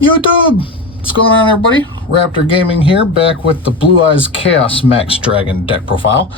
YouTube! What's going on, everybody? Raptor Gaming here, back with the Blue Eyes Chaos Max Dragon deck profile.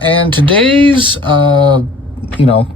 And today's,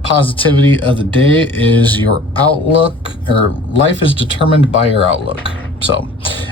positivity of the day is your outlook, or life is determined by your outlook. So,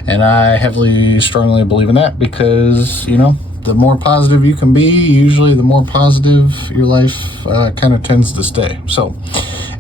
and I heavily, strongly believe in that because, the more positive you can be, usually the more positive your life kind of tends to stay. So,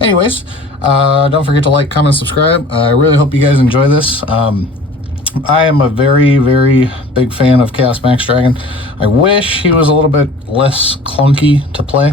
anyways, don't forget to like, comment, subscribe. I really hope you guys enjoy this. I am a very, very big fan of Chaos Max Dragon. I wish he was a little bit less clunky to play,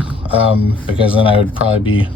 because then I would probably be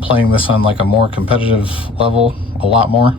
playing this on like a more competitive level a lot more.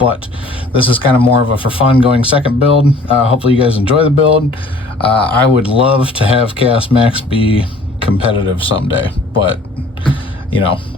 But this is kind of more of a for fun going second build. Hopefully you guys enjoy the build. I would love to have Chaos Max be competitive someday, but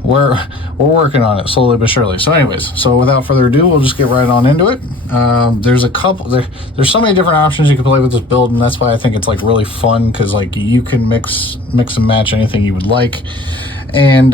we're working on it slowly but surely. So anyways, so without further ado, we'll just get right on into it. There's so many different options you can play with this build, and that's why I think it's like really fun, because like you can mix and match anything you would like, and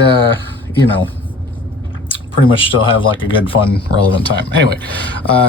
pretty much still have like a good, fun, relevant time. Anyway,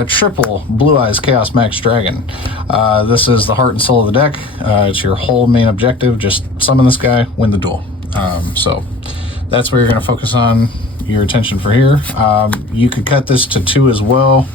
triple Blue Eyes Chaos Max Dragon. This is the heart and soul of the deck. It's your whole main objective. Just summon this guy, win the duel. So that's where you're going to focus on your attention for here. You could cut this to 2 as well.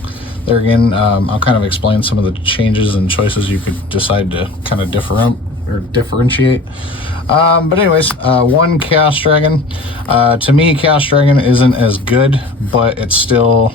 There again, I'll kind of explain some of the changes and choices you could decide to kind of differentiate. But anyways, 1 Chaos Dragon. To me, Chaos Dragon isn't as good, but it's still,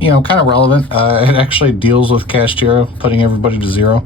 kind of relevant. It actually deals with Cashtira, putting everybody to 0.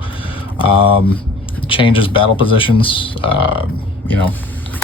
Changes battle positions,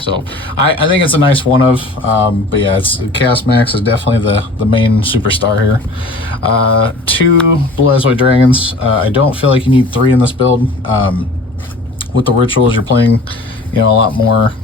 So I think it's a nice one of, but yeah, Chaos Max is definitely the main superstar here. 2 Blue Eyes White Dragons. I don't feel like you need 3 in this build. With the rituals, you're playing, a lot more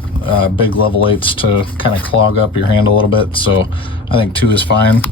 big level 8s to kind of clog up your hand a little bit. So I think 2 is fine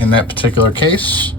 in that particular case.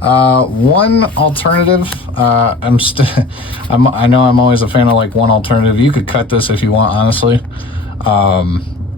1 alternative. I know I'm always a fan of like 1 alternative. You could cut this if you want, honestly.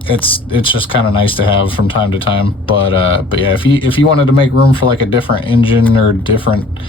It's just kind of nice to have from time to time. But yeah, if you wanted to make room for like a different engine or different,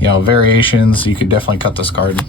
variations, you could definitely cut this card.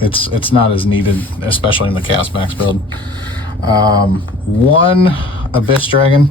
It's not as needed, especially in the Chaos Max build. 1 Abyss Dragon.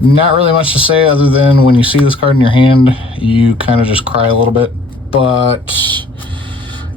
Not really much to say other than when you see this card in your hand, you kind of just cry a little bit. But,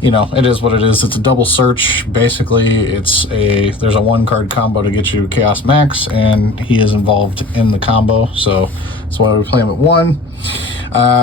it is what it is. It's a double search. Basically, there's a 1 card combo to get you Chaos Max, and he is involved in the combo. So that's why we're playing with 1.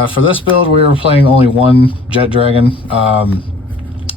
For this build, we were playing only 1 Jet Dragon.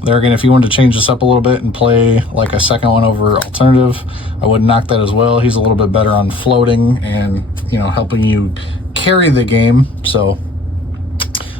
There again, if you wanted to change this up a little bit and play like a second one over alternative, I would knock that as well. He's a little bit better on floating and, helping you carry the game. So,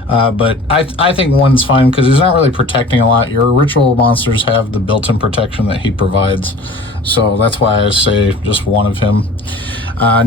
but I think 1's fine because he's not really protecting a lot. Your ritual monsters have the built-in protection that he provides. So that's why I say just 1 of him.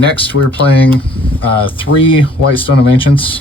Next, we're playing 3 White Stone of Ancients.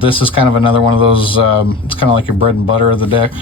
This is kind of another one of those, it's kind of like your bread and butter of the deck.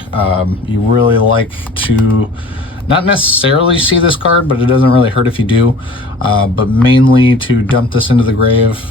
You really like to not necessarily see this card, but it doesn't really hurt if you do, but mainly to dump this into the grave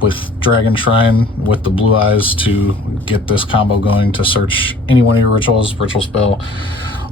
with Dragon Shrine with the Blue Eyes to get this combo going to search any one of your rituals, ritual spell,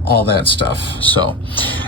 all that stuff. So,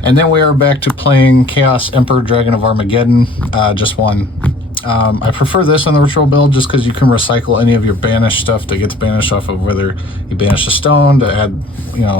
and then we are back to playing Chaos Emperor Dragon of Armageddon, just 1. I prefer this on the ritual build just because you can recycle any of your banished stuff that gets banished off of, whether you banish a stone to add,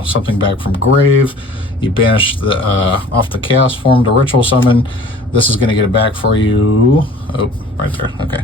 something back from grave, you banish the off the chaos form to ritual summon. This is going to get it back for you. Oh, right there. Okay.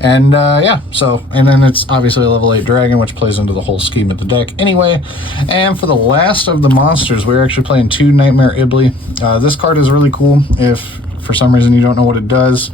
And yeah, so, and then it's obviously a level 8 dragon, which plays into the whole scheme of the deck anyway. And for the last of the monsters, we're actually playing 2 Nightmare Ibli. This card is really cool if for some reason you don't know what it does.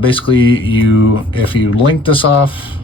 Basically, if you link this off,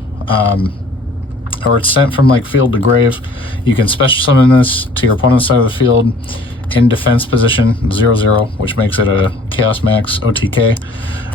or it's sent from like field to grave, you can special summon this to your opponent's side of the field in defense position 0/0, which makes it a Chaos Max OTK.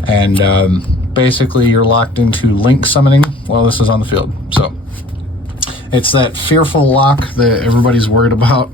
And basically, you're locked into link summoning while this is on the field. So it's that fearful lock that everybody's worried about.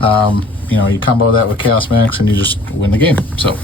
You combo that with Chaos Max and you just win the game. So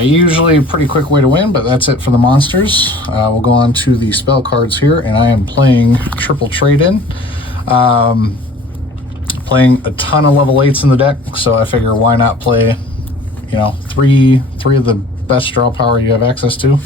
Usually a pretty quick way to win, but that's it for the monsters. We'll go on to the spell cards here, and I am playing triple trade-in. Playing a ton of level 8s in the deck, so I figure why not play, you know, three of the best draw power you have access to.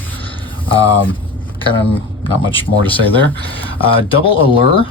Kind of not much more to say there. Double Allure,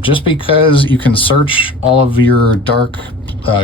just because you can search all of your dark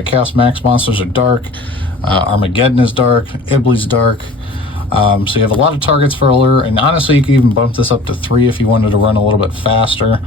Chaos Max monsters are dark. Armageddon is dark. Ibli's dark. So you have a lot of targets for Allure, and honestly you can even bump this up to 3 if you wanted to run a little bit faster.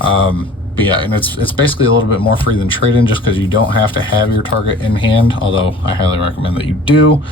But yeah, and it's basically a little bit more free than trade-in, just because you don't have to have your target in hand, although I highly recommend that you do.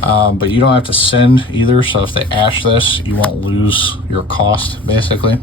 But you don't have to send either, so if they ash this, you won't lose your cost, basically.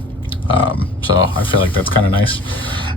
So I feel like that's kind of nice.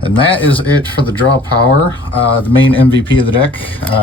And that is it for the draw power. The main MVP of the deck,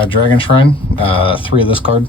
Dragon Shrine, 3 of this card.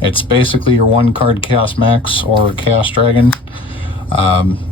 It's basically your 1-card Chaos Max or Chaos Dragon.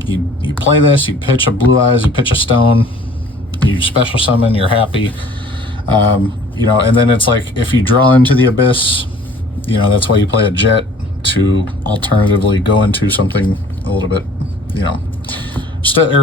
You play this, you pitch a Blue Eyes, you pitch a Stone, you special summon, you're happy. You know, and then it's like, if you draw into the Abyss, you know, that's why you play a Jet, to alternatively go into something a little bit, you know, still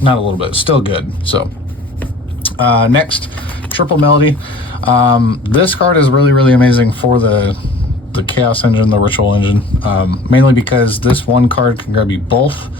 not a little bit, still good. So next, Triple Melody. This card is really amazing for the Chaos Engine, the Ritual Engine, mainly because this 1 card can grab you both,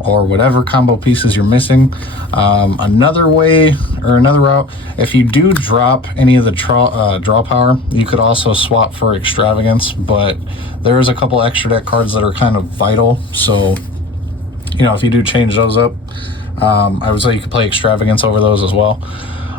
or whatever combo pieces you're missing. Another way, or another route, if you do drop any of the draw power, you could also swap for Extravagance, but there's a couple extra deck cards that are kind of vital, so, you know, if you do change those up, I would say you could play Extravagance over those as well.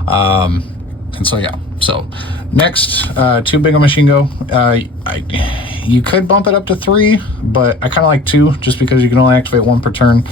And so yeah, so next, 2 Bingo Machine Go. You could bump it up to 3, but I kind of like 2, just because you can only activate 1 per turn,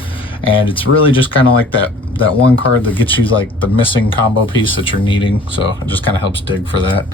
and it's really just kind of like that 1 card that gets you like the missing combo piece that you're needing, so it just kind of helps dig for that.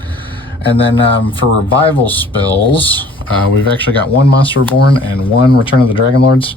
And then for revival spells, we've actually got 1 Monster Reborn and 1 Return of the Dragon Lords.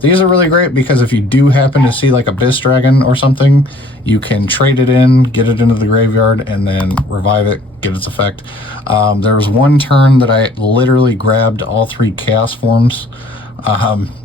These are really great because if you do happen to see like Abyss Dragon or something, you can trade it in, get it into the graveyard, and then revive it, get its effect. There was 1 turn that I literally grabbed all 3 Chaos forms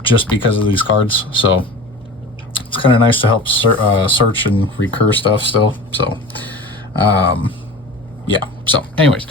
just because of these cards, so it's kind of nice to help search and recur stuff still. So yeah, so anyways,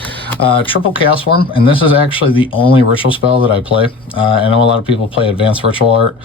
triple Chaos Form, and this is actually the only ritual spell that I play. I know a lot of people play Advanced Ritual Art.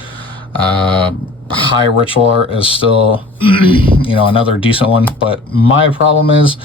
High Ritual Art is still, you know, another decent one, but my problem is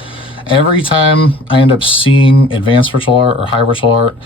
every time I end up seeing Advanced Ritual Art or High Ritual Art,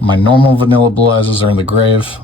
my normal vanilla Blue Eyes are in the grave,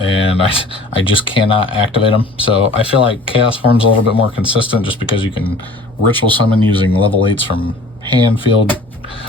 and I just cannot activate them. So I feel like Chaos Form's a little bit more consistent, just because you can ritual summon using level 8s from hand, field,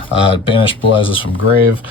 banish Blue Eyes from grave,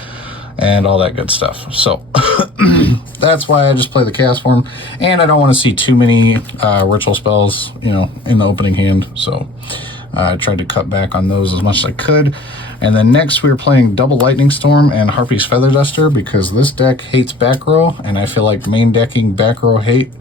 and all that good stuff. So that's why I just play the Chaos Form, and I don't want to see too many ritual spells, you know, in the opening hand, so I tried to cut back on those as much as I could. And then next we were playing double Lightning Storm and Harpy's Feather Duster, because this deck hates back row, and I feel like main decking back row hate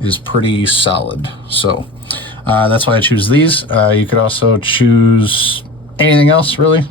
is pretty solid. So that's why I choose these. You could also choose anything else, really.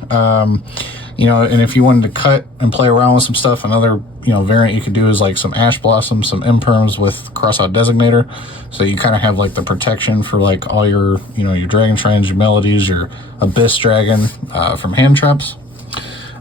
You know, and if you wanted to cut and play around with some stuff, another, you know, variant you could do is like some Ash Blossom, some Imperms with Crossout Designator. So you kind of have like the protection for like all your, you know, your Dragon Shrines, your Melodies, your Abyss Dragon from hand traps.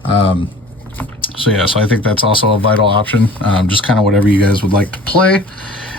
So yeah, so I think that's also a vital option. Just kind of whatever you guys would like to play.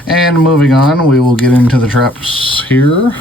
And moving on, we will get into the traps here.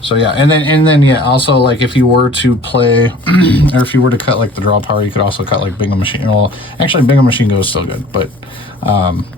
So yeah, and then yeah, also like if you were to play, or if you were to cut like the draw power, you could also cut like Bingo Machine. Well, actually Bingo Machine Go is still good, but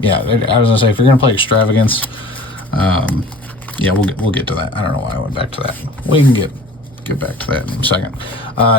yeah, I was gonna say if you're gonna play Extravagance, yeah, we'll get to that. I don't know why I went back to that. We can get back to that in a second.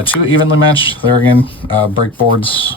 2 evenly matched. There again, break boards,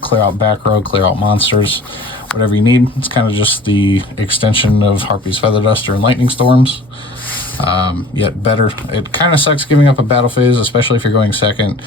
clear out back row, clear out monsters, whatever you need. It's kind of just the extension of Harpy's Feather Duster and Lightning Storms. Yet better. It kind of sucks giving up a battle phase, especially if you're going second.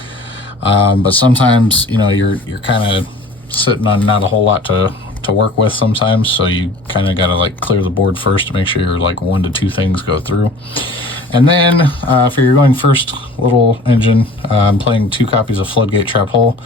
But sometimes, you know, you're kind of sitting on not a whole lot to work with sometimes, so you kind of got to like clear the board first to make sure you're like 1 to 2 things go through. And then for your going first little engine, I'm playing 2 copies of Floodgate Trap Hole.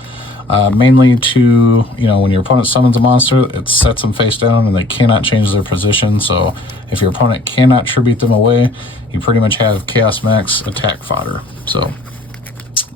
Mainly to, when your opponent summons a monster, it sets them face down and they cannot change their position. So if your opponent cannot tribute them away, you pretty much have Chaos Max attack fodder. So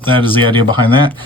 that is the idea behind that.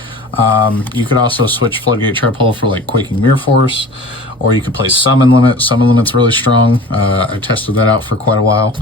You could also switch Floodgate Trap Hole for like Quaking Mirror Force, or you could play Summon Limit. Summon Limit's really strong. I tested that out for quite a while.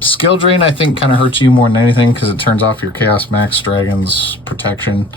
Skill Drain, I think, kind of hurts you more than anything because it turns off your Chaos Max Dragon's protection.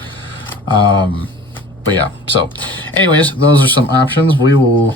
But yeah, so anyways, those are some options. We will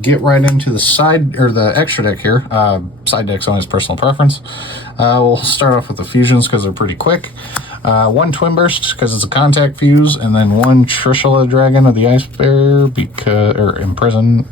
get right into the side, or the extra deck here. Side deck's on his personal preference. We'll start off with the fusions because they're pretty quick. 1 Twin Burst because it's a contact fuse, and then 1 Trishula Dragon of the Ice Bearer, or imprisonment,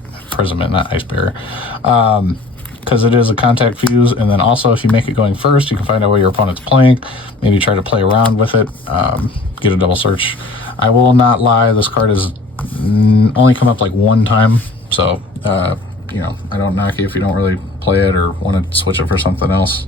not Ice Bearer. Because it is a contact fuse. And then also, if you make it going first, you can find out what your opponent's playing, maybe try to play around with it, get a double search. I will not lie, this card has only come up like 1 time, so I don't knock you if you don't really play it or want to switch it for something else.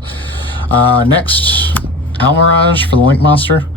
Next, Almirage for the Link Monster.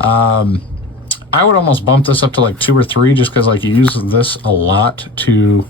I would almost bump this up to like 2 or 3 just because like you use this a lot to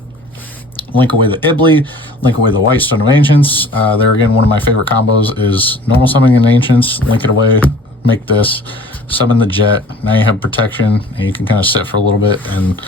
link away the Ibly, link away the Whitestone of Ancients. There again, one of my favorite combos is normal summoning an Ancients, link it away, make this, summon the Jet. Now you have protection, and you can kind of sit for a little bit and,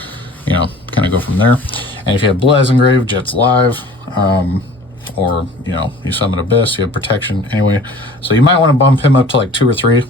kind of go from there. And if you have Blue Eyes Engraved, Jet's live, or, you summon Abyss, you have protection. Anyway, so you might want to bump him up to like 2 or 3,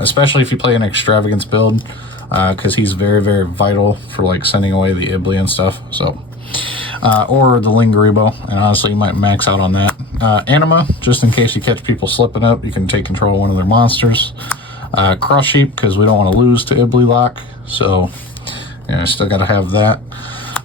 especially if you play an Extravagance build, because he's very, very vital for like sending away the Ibly and stuff. So. Or the Lingaribo, and honestly you might max out on that. Anima, just in case you catch people slipping up, you can take control of one of their monsters. Cross Sheep, because we don't want to lose to Ibly Lock, so still got to have that.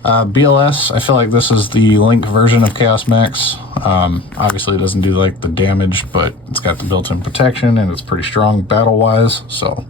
BLS, I feel like this is the Link version of Chaos Max. Obviously it doesn't do like the damage, but it's got the built-in protection, and it's pretty strong battle-wise, so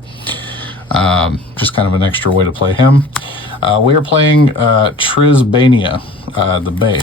just kind of an extra way to play him. We are playing Trizbania, the Bay.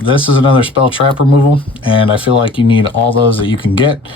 This is another spell trap removal, and I feel like you need all those that you can get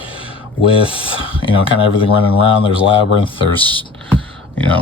with, kind of everything running around. There's Labyrinth, there's,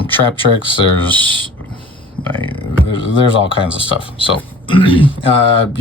Trap Tricks, there's all kinds of stuff. So you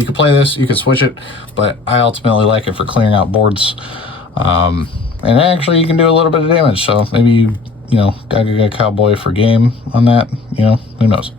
could play this, you could switch it, but I ultimately like it for clearing out boards. And actually you can do a little bit of damage, so maybe gotta get a Cowboy for game on that, who knows.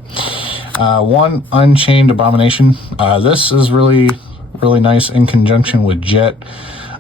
1 Unchained Abomination. This is really, really nice in conjunction with Jet.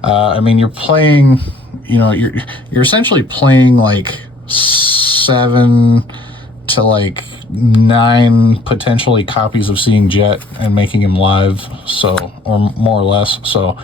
You're playing, you're essentially playing like 7 to like 9 potentially copies of Seeing Jet and making him live, so, or more or less. So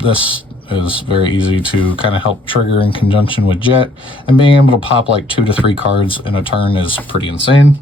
this is very easy to kind of help trigger in conjunction with Jet, and being able to pop like 2 to 3 cards in a turn is pretty insane.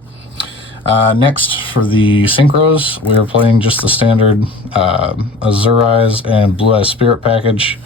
Next, for the synchros, we are playing just the standard Azure Eyes and Blue Eyes Spirit package.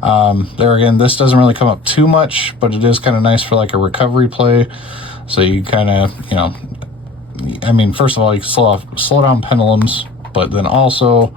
There again, this doesn't really come up too much, but it is kind of nice for like a recovery play. So you kind of, first of all, you can slow down pendulums, but then also,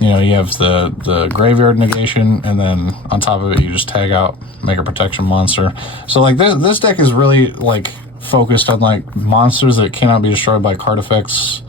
you have the graveyard negation, and then on top of it, you just tag out, make a protection monster. So like this deck is really like focused on like monsters that cannot be destroyed by card effects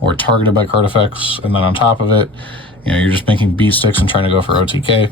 or targeted by card effects, and then on top of it, you're just making beat sticks and trying to go for OTK.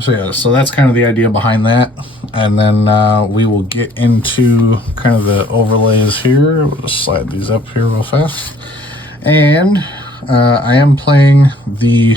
So that's kind of the idea behind that. And then we will get into kind of the overlays here. We'll just slide these up here real fast. And I am playing the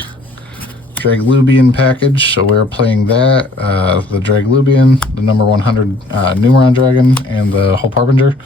Draglubian package, so we're playing that, the Draglubian, the number 100 Numeron Dragon, and the Hope Harbinger.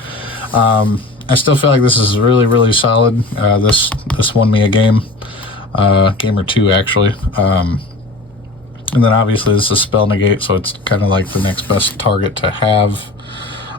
I still feel like this is really, really solid. This won me a game or two, actually. And then obviously this is Spell Negate, so it's kind of like the next best target to have.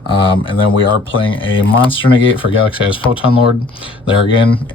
And then we are playing a Monster Negate for Galaxy Eyes Photon Lord. There again,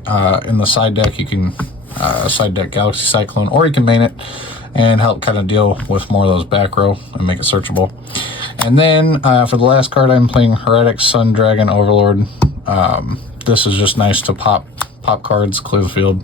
in the side deck, you can side deck Galaxy Cyclone, or you can main it and help kind of deal with more of those back row and make it searchable. And then for the last card, I'm playing Heretic Sun Dragon Overlord. This is just nice to pop pop cards, clear the field.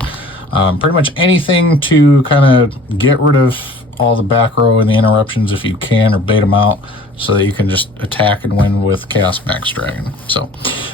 Pretty much anything to kind of get rid of all the back row and the interruptions if you can, or bait them out so that you can just attack and win with Chaos Max Dragon. So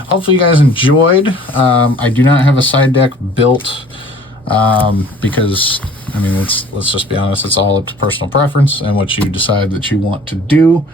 hopefully you guys enjoyed. I do not have a side deck built because, I mean, let's just be honest, it's all up to personal preference and what you decide that you want to do.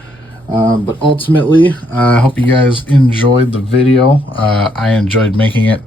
But ultimately, I hope you guys enjoyed the video. I enjoyed making it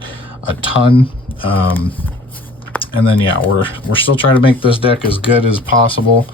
a ton. And then, yeah, we're still trying to make this deck as good as possible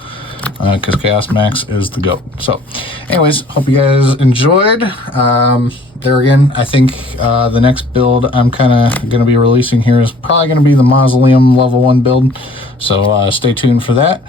because Chaos Max is the GOAT. So, anyways, hope you guys enjoyed. There again, I think the next build I'm kind of going to be releasing here is probably going to be the Mausoleum level 1 build. So, stay tuned for that,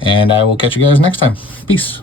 and I will catch you guys next time. Peace.